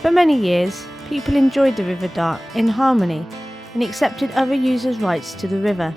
For many years, people enjoyed the River Dart in harmony and accepted other users' rights to the river.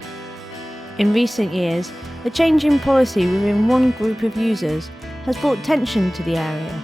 In recent years, a change in policy within one group of users has brought tension to the area,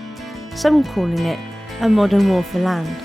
some calling it a modern war for land.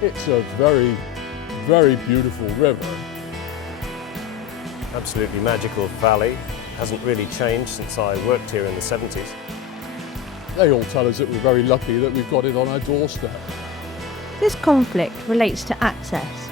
It's a very, very beautiful river. Absolutely magical valley. Hasn't really changed since I worked here in the 70s. They all tell us that we're very lucky that we've got it on our doorstep. This conflict relates to access.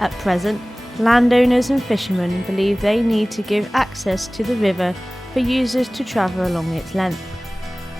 At present, landowners and fishermen believe they need to give access to the river for users to travel along its length.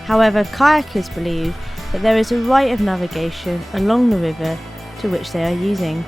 However, kayakers believe that there is a right of navigation along the river to which they are using.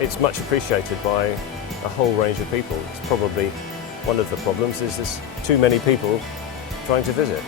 It's much appreciated by a whole range of people. It's probably one of the problems is there's too many people trying to visit.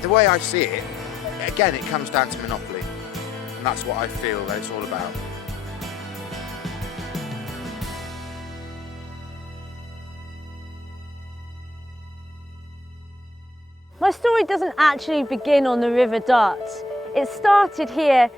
The way I see it, again, it comes down to monopoly. And that's what I feel that it's all about. My story doesn't actually begin on the River Dart. It started here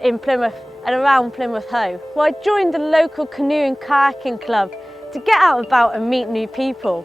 in Plymouth and around Plymouth Hoe, where I joined the local canoe and kayaking club to get out and about and meet new people.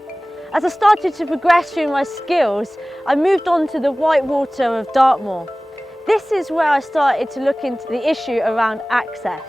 As I started to progress through my skills, I moved on to the white water of Dartmoor. This is where I started to look into the issue around access.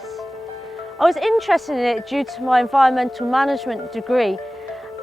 I was interested in it due to my environmental management degree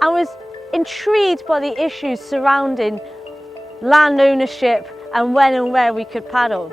and was intrigued by the issues surrounding land ownership and when and where we could paddle.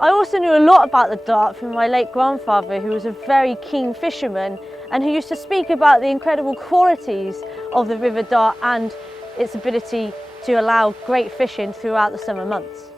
I also knew a lot about the Dart from my late grandfather, who was a very keen fisherman and who used to speak about the incredible qualities of the River Dart and its ability to allow great fishing throughout the summer months.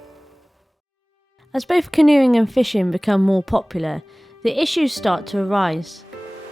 As both canoeing and fishing become more popular, the issues start to arise,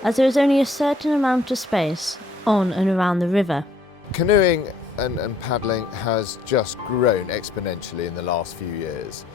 as there is only a certain amount of space on and around the river. Canoeing and paddling has just grown exponentially in the last few years.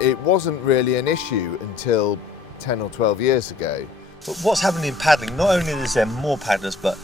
It wasn't really an issue until 10 or 12 years ago. But what's happening in paddling, not only is there more paddlers, but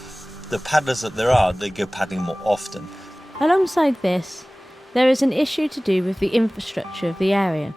the paddlers that there are, they go paddling more often. Alongside this, there is an issue to do with the infrastructure of the area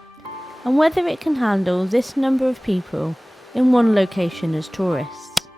and whether it can handle this number of people in one location as tourists.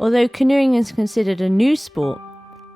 Although canoeing is considered a new sport,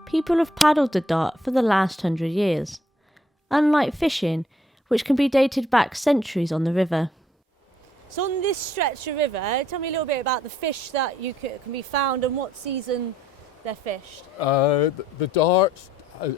people have paddled the Dart for the last 100 years, unlike fishing, which can be dated back centuries on the river. So on this stretch of river, tell me a little bit about the fish that can be found and what season they're fished. The Dart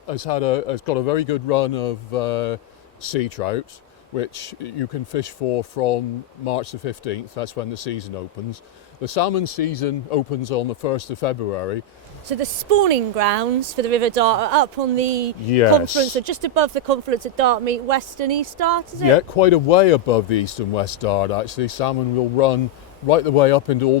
has got a very good run of sea trout, which you can fish for from March the 15th, that's when the season opens. The salmon season opens on the 1st of February. So the spawning grounds for the River Dart are up on the confluence, or just above the confluence at Dart meet West and East Dart, is it? Yeah, quite a way above the East and West Dart actually. Salmon will run right the way up into all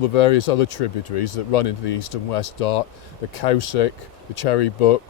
the various other tributaries that run into the East and West Dart, the Cowsick, the Cherry Brook,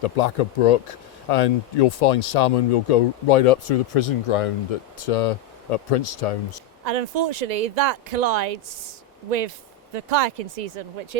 the Blacker Brook, and you'll find salmon will go right up through the prison ground at Princetown. And unfortunately that collides with the kayaking season, which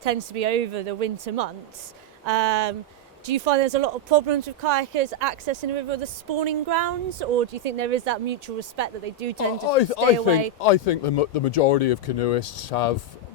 tends to be over the winter months. Do you find there's a lot of problems with kayakers accessing the river or the spawning grounds, or do you think there is that mutual respect that they do tend to stay away? I think the majority of canoeists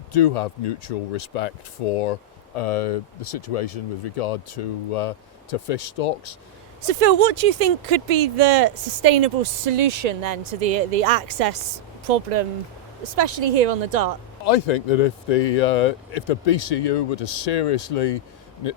do have mutual respect for the situation with regard to fish stocks. So Phil, what do you think could be the sustainable solution then to the access problem, especially here on the Dart? I think that if the BCU were to seriously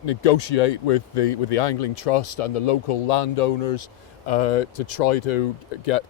negotiate with the Angling Trust and the local landowners to try to get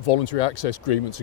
voluntary access agreements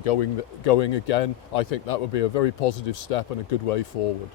going again, I think that would be a very positive step and a good way forward.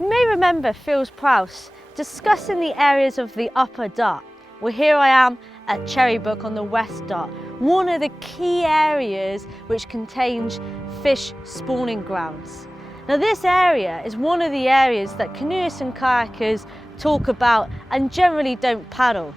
You may remember Phil's Prowse discussing the areas of the Upper Dart. Well, here I am at Cherry Brook on the West Dart, one of the key areas which contains fish spawning grounds. Now this area is one of the areas that canoeists and kayakers talk about and generally don't paddle.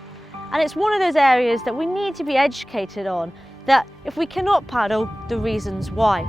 And it's one of those areas that we need to be educated on, that if we cannot paddle, the reasons why.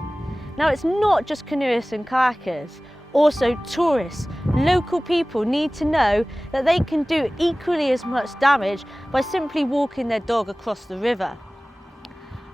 Now it's not just canoeists and kayakers. Also tourists, local people need to know that they can do equally as much damage by simply walking their dog across the river.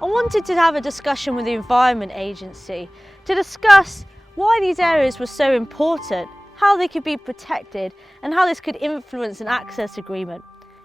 I wanted to have a discussion with the Environment Agency to discuss why these areas were so important, how they could be protected and how this could influence an access agreement.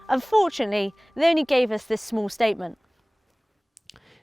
Unfortunately, they only gave us this small statement.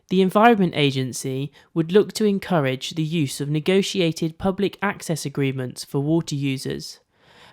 The Environment Agency would look to encourage the use of negotiated public access agreements for water users.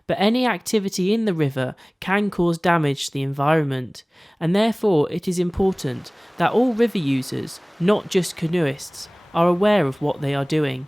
But any activity in the river can cause damage to the environment, and therefore it is important that all river users, not just canoeists, are aware of what they are doing.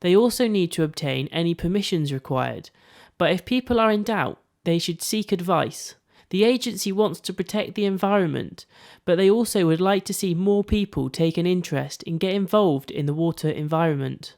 They also need to obtain any permissions required, but if people are in doubt, they should seek advice. The agency wants to protect the environment, but they also would like to see more people take an interest and get involved in the water environment.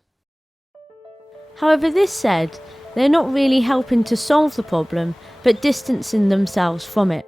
However, this said, they're not really helping to solve the problem, but distancing themselves from it.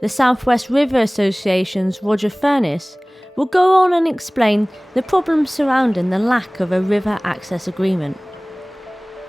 The South West River Association's Roger Furness will go on and explain the problems surrounding the lack of a river access agreement.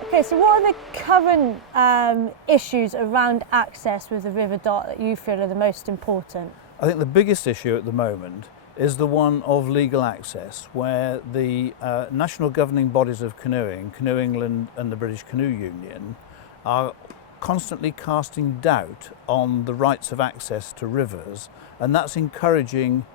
Okay, so what are the current issues around access with the River Dart that you feel are the most important? I think the biggest issue at the moment is the one of legal access, where the national governing bodies of canoeing, Canoe England and the British Canoe Union, are constantly casting doubt on the rights of access to rivers, and that's encouraging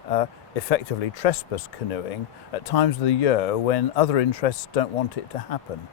effectively trespass canoeing at times of the year when other interests don't want it to happen.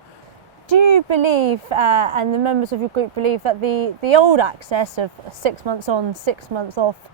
Do you believe, and the members of your group believe, that the old access of 6 months on, 6 months off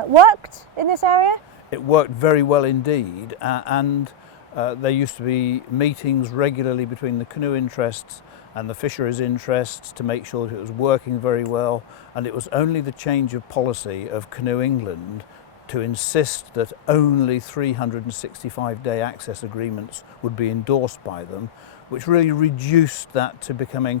worked in this area? It worked very well indeed, and there used to be meetings regularly between the canoe interests and the fisheries interests to make sure that it was working very well, and it was only the change of policy of Canoe England to insist that only 365-day access agreements would be endorsed by them, which really reduced that to becoming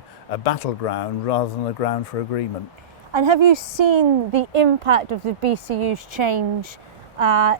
a battleground rather than a ground for agreement. And have you seen the impact of the BCU's change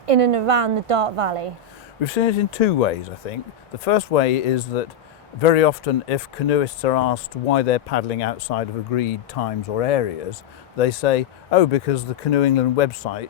in and around the Dart Valley? We've seen it in two ways, I think. The first way is that very often if canoeists are asked why they're paddling outside of agreed times or areas, they say, oh, because the Canoe England website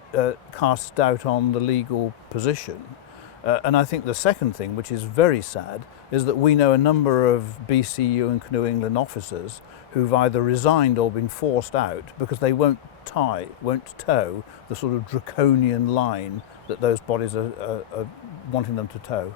casts doubt on the legal position. And I think the second thing, which is very sad, is that we know a number of BCU and Canoe England officers who've either resigned or been forced out because they won't tow the sort of draconian line that those bodies are wanting them to tow.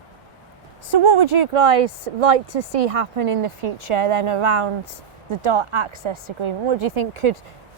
So what would you guys like to see happen in the future then around the Dart access agreement? What do you think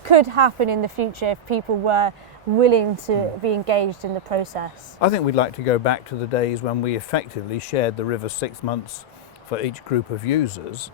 could happen in the future if people were willing to be engaged in the process? I think we'd like to go back to the days when we effectively shared the river 6 months for each group of users,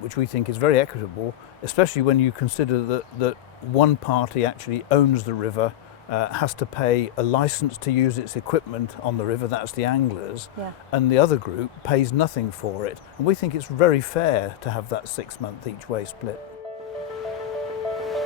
which we think is very equitable, especially when you consider that one party actually owns the river, has to pay a license to use its equipment on the river, that's the anglers, and the other group pays nothing for it. And we think it's very fair to have that 6 month each way split.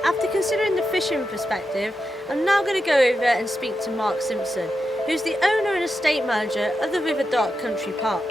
After considering the fishing perspective, I'm now going to go over and speak to Mark Simpson, who's the owner and estate manager of the River Dart Country Park,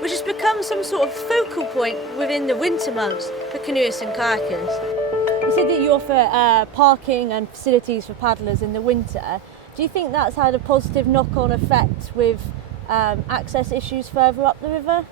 which has become some sort of focal point within the winter months for canoeists and kayakers. You said that you offer parking and facilities for paddlers in the winter. Do you think that's had a positive knock-on effect with access issues further up the river?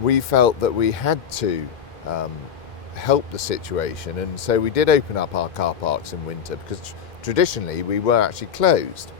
We felt that we had to help the situation, and so we did open up our car parks in winter because traditionally we were actually closed.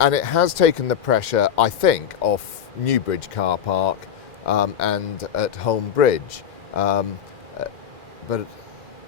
And it has taken the pressure, I think, off Newbridge car park and at Holme Bridge. But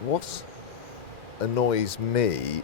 what annoys me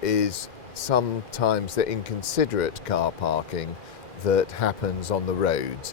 is sometimes the inconsiderate car parking that happens on the roads.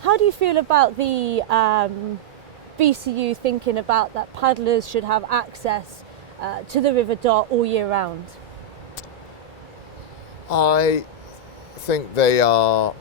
How do you feel about the BCU thinking about that paddlers should have access to the River Dart all year round? I think they are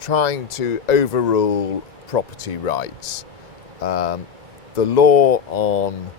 trying to overrule property rights. The law on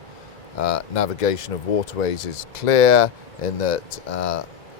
navigation of waterways is clear in that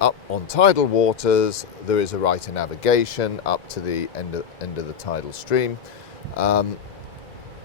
up on tidal waters there is a right to navigation up to the end of the tidal stream.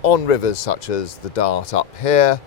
On rivers such as the Dart up here,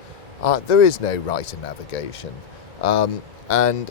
there is no right to navigation. And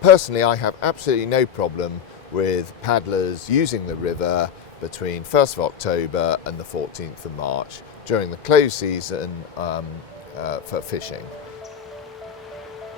personally, I have absolutely no problem with paddlers using the river between 1st of October and the 14th of March during the close season for fishing.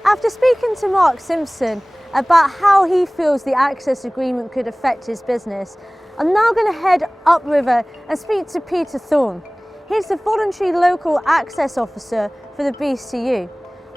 After speaking to Mark Simpson about how he feels the access agreement could affect his business, I'm now going to head upriver and speak to Peter Thorne. He's the voluntary local access officer for the BCU.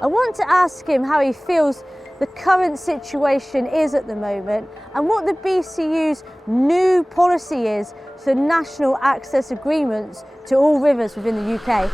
I want to ask him how he feels the current situation is at the moment and what the BCU's new policy is for national access agreements to all rivers within the UK.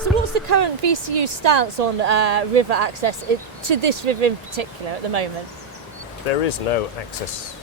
So what's the current BCU stance on river access to this river in particular at the moment? There is no access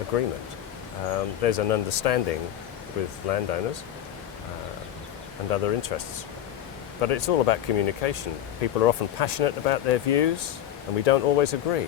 agreement. There's an understanding with landowners and other interests. But it's all about communication. People are often passionate about their views and we don't always agree.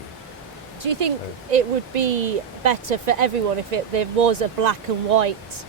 Do you think it would be better for everyone if there was a black and white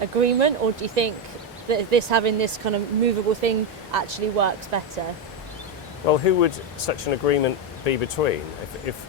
agreement, or do you think that having this kind of movable thing actually works better? Well, who would such an agreement be between? If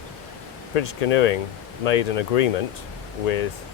British Canoeing made an agreement with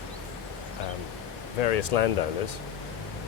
various landowners,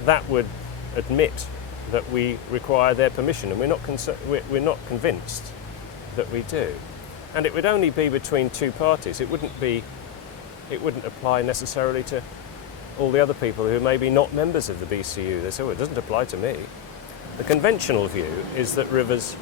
that would admit that we require their permission, and we're not convinced that we do. And it would only be between two parties. It wouldn't apply necessarily to all the other people who may be not members of the BCU. They say, well, it doesn't apply to me. The conventional view is that rivers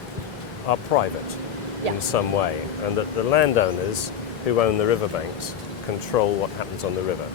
are private in some way, and that the landowners who own the riverbanks control what happens on the river.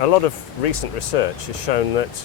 A lot of recent research has shown that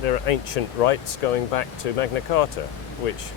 there are ancient rights going back to Magna Carta, which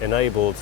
enabled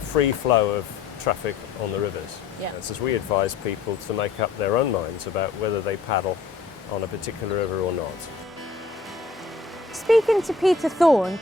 free flow of traffic on the rivers. And so we advise people to make up their own minds about whether they paddle on a particular river or not. Speaking to Peter Thorne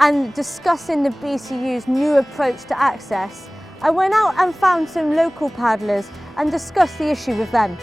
and discussing the BCU's new approach to access, I went out and found some local paddlers and discussed the issue with them.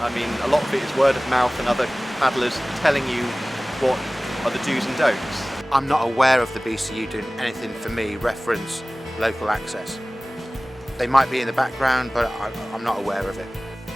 I mean, a lot of it is word of mouth and other paddlers telling you what are the do's and don'ts. I'm not aware of the BCU doing anything for me reference local access. They might be in the background, but I'm not aware of it.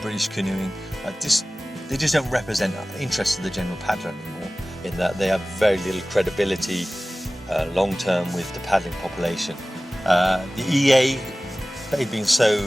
British Canoeing, they just don't represent the interests of the general paddler anymore, in that they have very little credibility long term with the paddling population. The EA, they've been so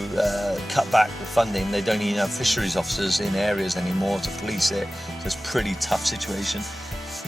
cut back with funding, they don't even have fisheries officers in areas anymore to police it. So it's a pretty tough situation.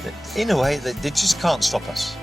But in a way, they just can't stop us.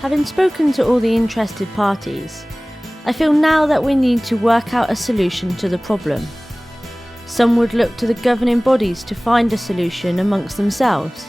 Having spoken to all the interested parties, I feel now that we need to work out a solution to the problem. Some would look to the governing bodies to find a solution amongst themselves.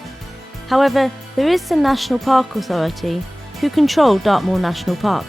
However, there is the National Park Authority, who control Dartmoor National Park.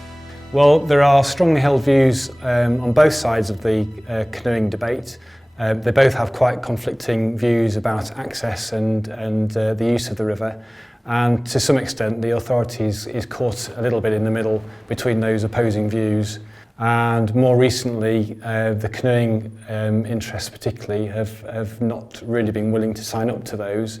Well, there are strongly held views on both sides of the canoeing debate. They both have quite conflicting views about access and the use of the river. And to some extent, the authority is caught a little bit in the middle between those opposing views. And more recently, the canoeing interests particularly have not really been willing to sign up to those.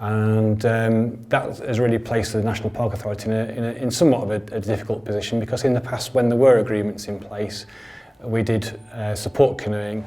And that has really placed the National Park Authority in somewhat of a difficult position, because in the past, when there were agreements in place, we did support canoeing.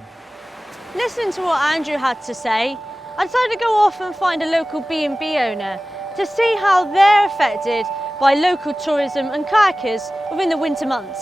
Listening to what Andrew had to say, I decided to go off and find a local B&B owner to see how they're affected by local tourism and kayakers within the winter months.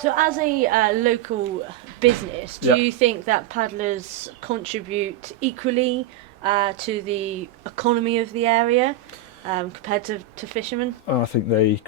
So as a local business, do you think that paddlers contribute equally to the economy of the area compared to fishermen? I think they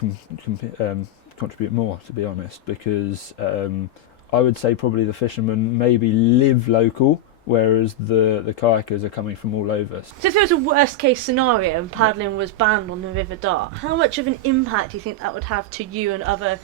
contribute more, to be honest, because I would say probably the fishermen maybe live local, whereas the kayakers are coming from all over. So if there was a worst case scenario and paddling was banned on the River Dart, how much of an impact do you think that would have to you and other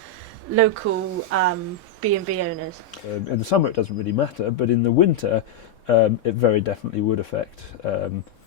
local B&B owners? In the summer it doesn't really matter, but in the winter it very definitely would affect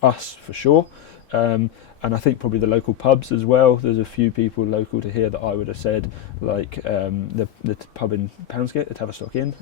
us for sure. And I think probably the local pubs as well. There's a few people local to here that I would have said, like the pub in Poundsgate, the Tavistock Inn,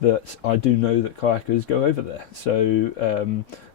that I do know that kayakers go over there. So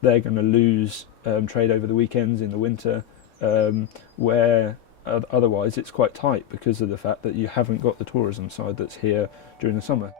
they're going to lose trade over the weekends in the winter, where Otherwise, it's quite tight because of the fact that you haven't got the tourism side that's here during the summer.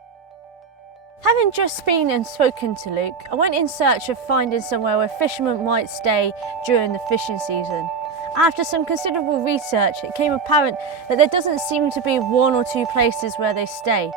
Having just been and spoken to Luke, I went in search of finding somewhere where fishermen might stay during the fishing season. After some considerable research, it became apparent that there doesn't seem to be one or two places where they stay,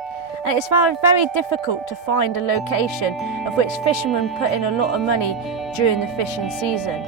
and it's found very difficult to find a location of which fishermen put in a lot of money during the fishing season.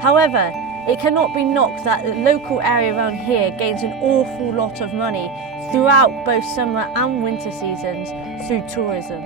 However, it cannot be knocked that the local area around here gains an awful lot of money throughout both summer and winter seasons through tourism.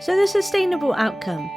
So the sustainable outcome.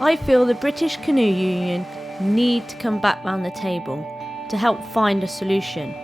I feel the British Canoe Union need to come back round the table to help find a solution.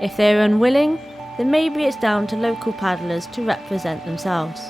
If they're unwilling, then maybe it's down to local paddlers to represent themselves.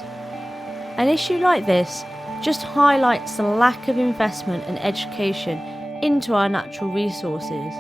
An issue like this just highlights the lack of investment and education into our natural resources,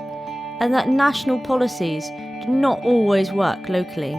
and that national policies do not always work locally.